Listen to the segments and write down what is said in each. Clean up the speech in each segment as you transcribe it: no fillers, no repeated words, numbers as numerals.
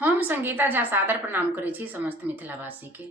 हम संगीता झा सादर प्रणाम करै छी समस्त मिथिलावासी के।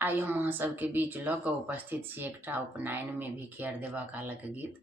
आई हम अहाँ सबके बीच लऽ कऽ उपस्थित छी एकटा उपनयन में भिखियर देबा कालक गीत।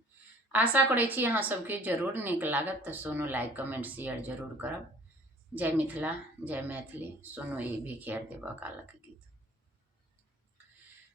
आशा करै छी अहाँ सबके जरूर नीक लागत, तऽ सुनू, लाइक कमेंट शेयर जरूर करब। जय मिथिला, जय मैथिली। सुनू ई भिखियर देबा कालक गीत।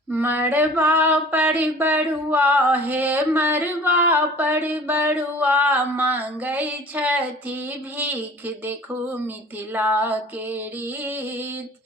मड़बा पर बड़ुआ हे मड़बा पर बड़ुआ, मांगै छथि भीख देखू मिथिला के रीत।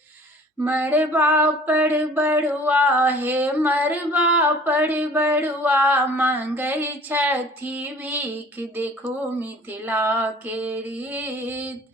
मड़बा पर बड़ुआ हे मड़बा पर बड़ुआ, मांगै छथि भीख देखू मिथिला के रीत।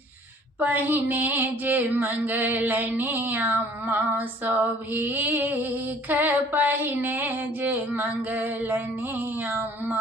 पहिने जे मंगलनि अम्मा सभ भीख, पहिने जे मंगलनि अम्मा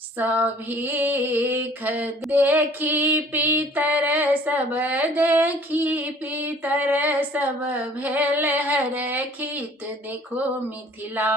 सभ भीख। देखी पितर सब, देखी पितर सब, भेल हरखित देखो मिथिला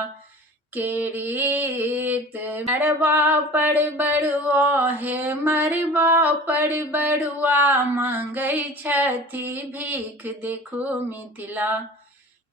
के रीत। मड़बा पर बड़ुआ हे मड़बा पर बड़ुआ, मांगै छथि भीख देखू मिथिला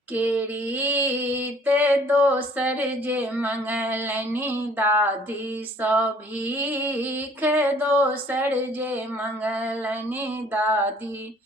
के रीत। दोसर जे मंगलनि दादी सभ भीख, दोसर जे मंगलनि दादी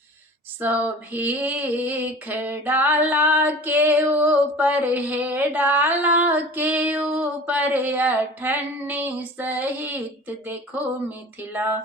सभ भीख। डाला के ऊपर हे डाला के ऊपर, अठन्नी सहित देखो मिथिला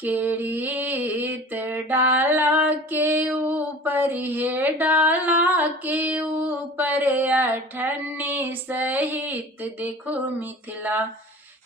के रीत। डाला के ऊपर हे डाला के ऊपर, अठन्नी सहित देखो मिथिला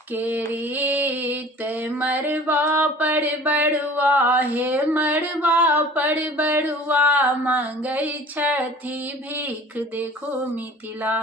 के रीत। मड़बा पर बड़ुआ हे मड़बा पर बड़ुआ, मांगै छथि भीख देखो मिथिला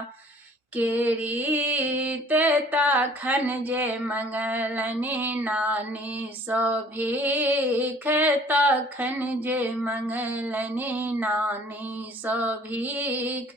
के रीत। तखन जे मंगलनि नानी सभ भीख, तखन जे मंगलनि नानी सभ भीख।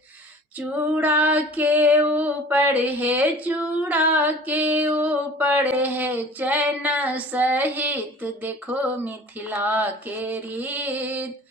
चूड़ा के ऊपर हे चूड़ा के ऊपर है, चैन सहित देखो मिथिला के रीत।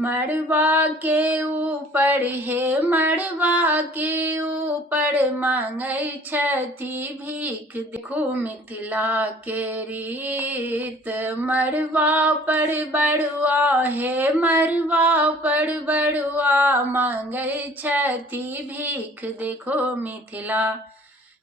मड़बा के ऊपर हे मड़बा के ऊपर, मांगै छथि भीख देखो मिथिला के रीत। मड़बा पर बड़ुआ हे मड़बा पर बड़ुआ, मांगै छथि भीख देखो मिथिला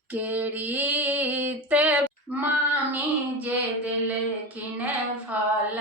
के रीत। मामी जे देलखिन फल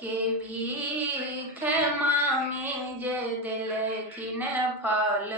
के भीख, मामी जे देलखिन फल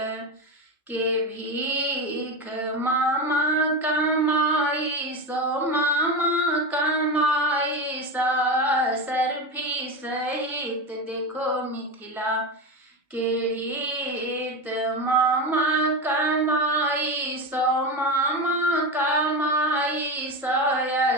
के भीख। मामा कमाई सो मामा कमाई सा, सर्फी सहित देखो मिथिला के रीत। मामा कमाई सो मामा कमाई सो,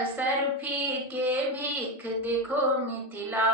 सर्फी के भीख देखो मिथिला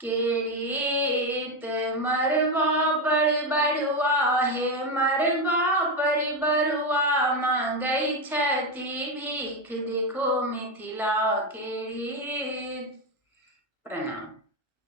के रीत। मड़बा पर बड़ुआ हे मड़बा पर बड़ुआ, मांगै छथि भीख देखो मिथिला के रीत। प्रणाम।